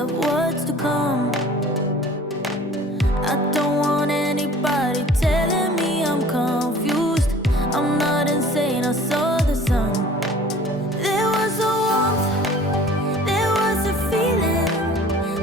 of what's to come. I don't want anybody telling me I'm confused. I'm not insane, I saw the sun. There was a warmth, there was a feeling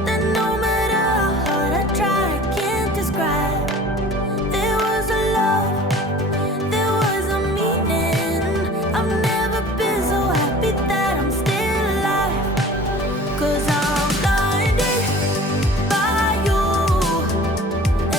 that no matter how hard I try, I can't describe. There was a love, there was a meaning. I've never been so happy that I'm still alive. 'Cause I'm blinded by you,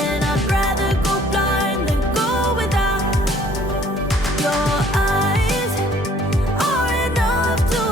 and I'd rather go blind than go without. Your eyes are enough to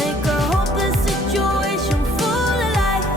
make a hopeless situation full of life.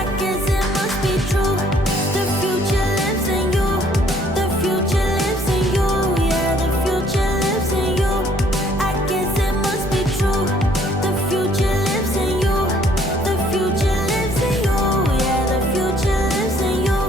I guess it must be true. The future lives in you. The future lives in you. Yeah, the future lives in you. I guess it must be true. The future lives in you. The future lives in you. Yeah, the future lives in you.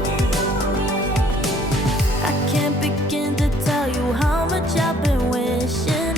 I can't begin to tell you how much I've been wishing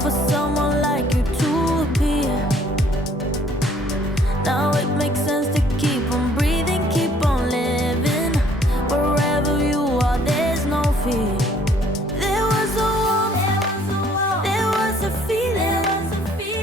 for someone like you to appear. Now it makes sense to keep on breathing, keep on living. Wherever you are, there's no fear. There was a warmth, there was a feeling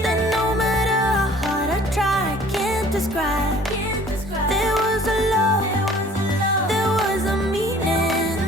that no matter how hard I try, I can't describe. There was a love, there was a meaning.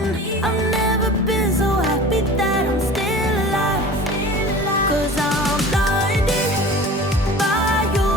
I've never been so happy that I'm still alive. 'Cause I'm blinded by you,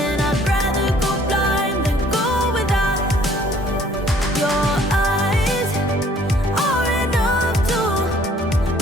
and I'd rather go blind than go without. Your eyes are enough to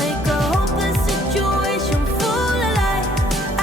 make a hopeless situation full of life.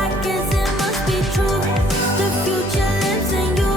I guess it must be true. The future lives in you.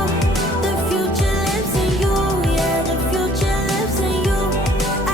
The future lives in you. Yeah, the future lives in you.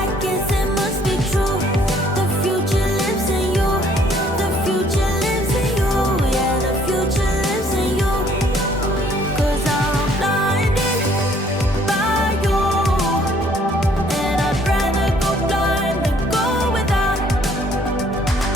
I guess it must be true. The future lives in you. The future lives in you. Yeah, the future lives in you. 'Cause I'm blinded by you, and I'd rather go blind than go without.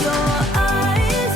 Your eyes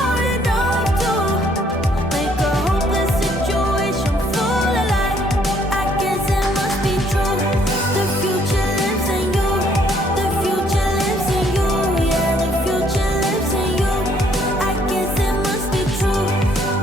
are enough to make a hopeless situation full of life. I guess it must be true. The future lives in you. The future lives in you. Yeah, the future lives in you. I guess it must be true.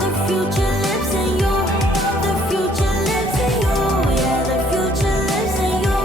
The future lives in you. The future lives in you. Yeah, the future lives in you.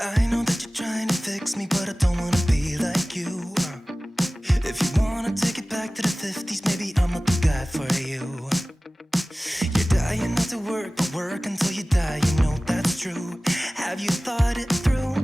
I know that you're trying to fix me, but I don't wanna be like you. If you wanna take it back to the 50s, maybe I'm not the guy for you. You're dying not to work, but work until you die, you know that's true. Have you thought it through?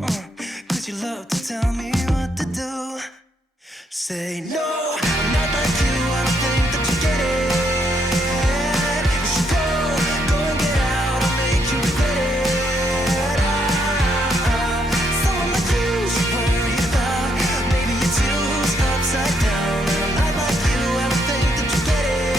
'Cause you love to tell me what to do. Say no, I'm not like you, I don't think that you get it. You should go and get out, I'll make you regret it. Someone like you should worry about. Maybe you're too upside down, and I'm not like you, I don't think that you get it.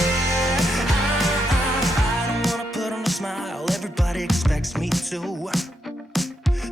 I don't wanna put on a smile, everybody expects me to.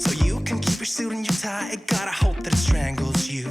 So you can keep your suit and your tie, gotta hope that it strangles you.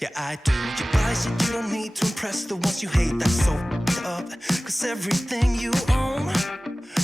Yeah, I do. You buy shit you don't need to impress the ones you hate, that's so f***ed up. 'Cause everything you own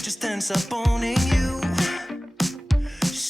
just ends up owning you.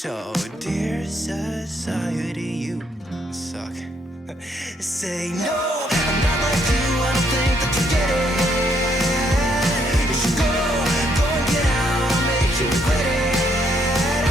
So, dear society, you suck. Say no, I'm not like you, I don't think that you get it. You should go and get out, I'll make you regret it.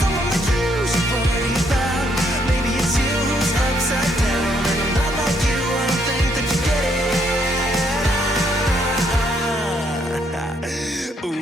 Someone like you should worry about. Maybe it's you who's upside down, and I'm not like you, I don't think that you get it. Ooh.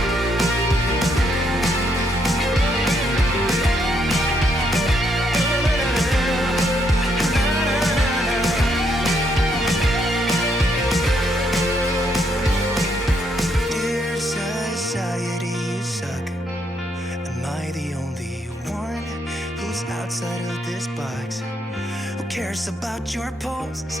curious about your posts.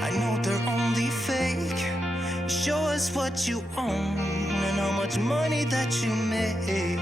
I know they're only fake. Show us what you own and how much money that you make.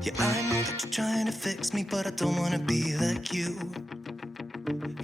Yeah, I know that you're trying to fix me, but I don't wanna be like you.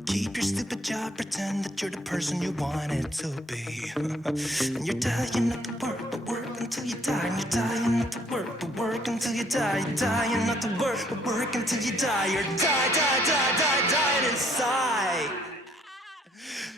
Keep your stupid job, pretend that you're the person you wanted to be. And you're dying not to work, but work until you die. And you're dying not to work, but work until you die. You're dying not to work, but work until you die. You're dying inside.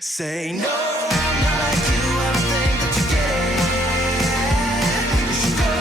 Say no, I'm not like you, I don't think that you get it. You should go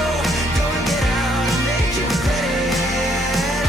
and get out and make you regret it.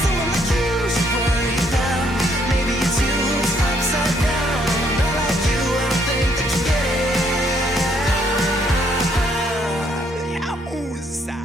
Someone like you should worry about. Maybe it's you who's upside down. I'm not like you, I don't think that you get it. Yowza.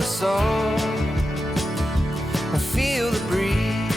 the song and feel the breeze,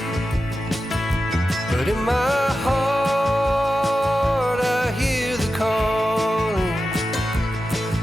but in my heart I hear the calling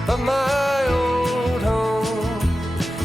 of my old home,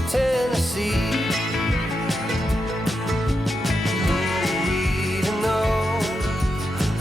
Tennessee. We don't know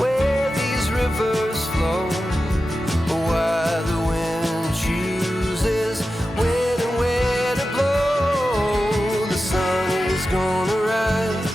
where these rivers flow, or why the wind chooses when and where to blow. The sun is gonna rise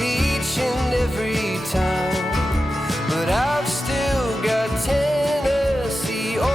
each and every time, but I've still got Tennessee on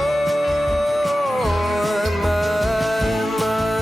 my mind.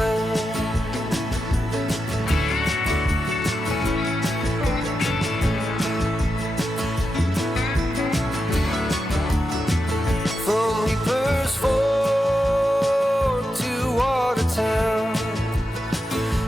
From Reaper's Ford to Watertown,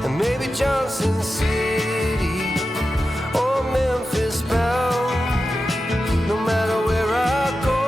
and maybe Johnson City or Memphis bound. No matter where I go,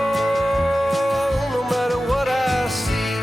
no matter what I see,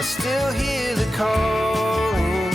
I still hear the calling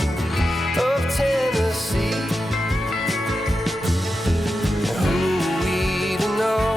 of Tennessee. And who we to know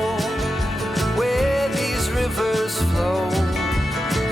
where these rivers flow,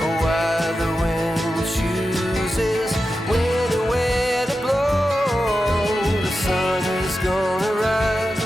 or why the wind chooses when and where to blow. The sun is gonna rise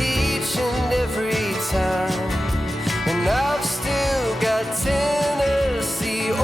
each and every time, and I've still got Tennessee on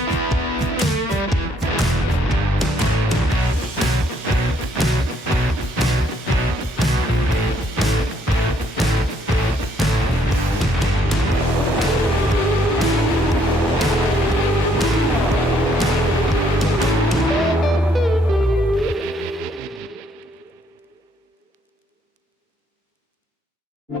Take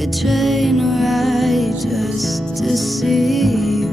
a train ride just to see you.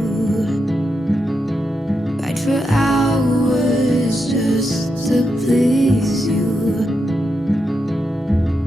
Ride for hours just to please you.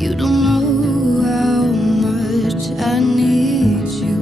You don't know how much I need you.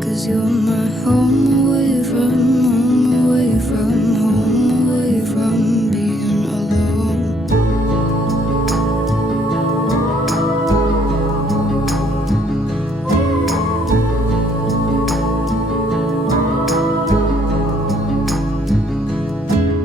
'Cause you're my home away from home, away from home, away from being alone.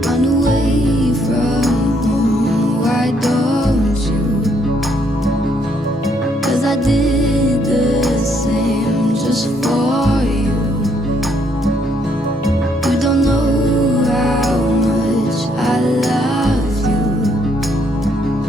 Run away from home, why don't you? 'Cause I did the same just for you. You don't know how much I love you.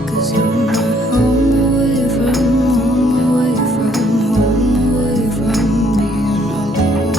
'Cause you're my home away from home, away from home, away from being alone.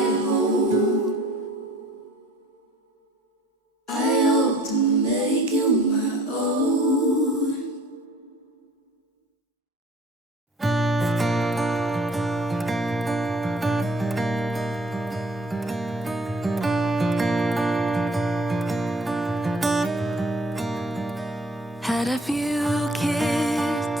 Had a few kids,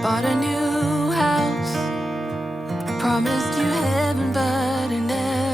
bought a new house, promised you heaven, but it never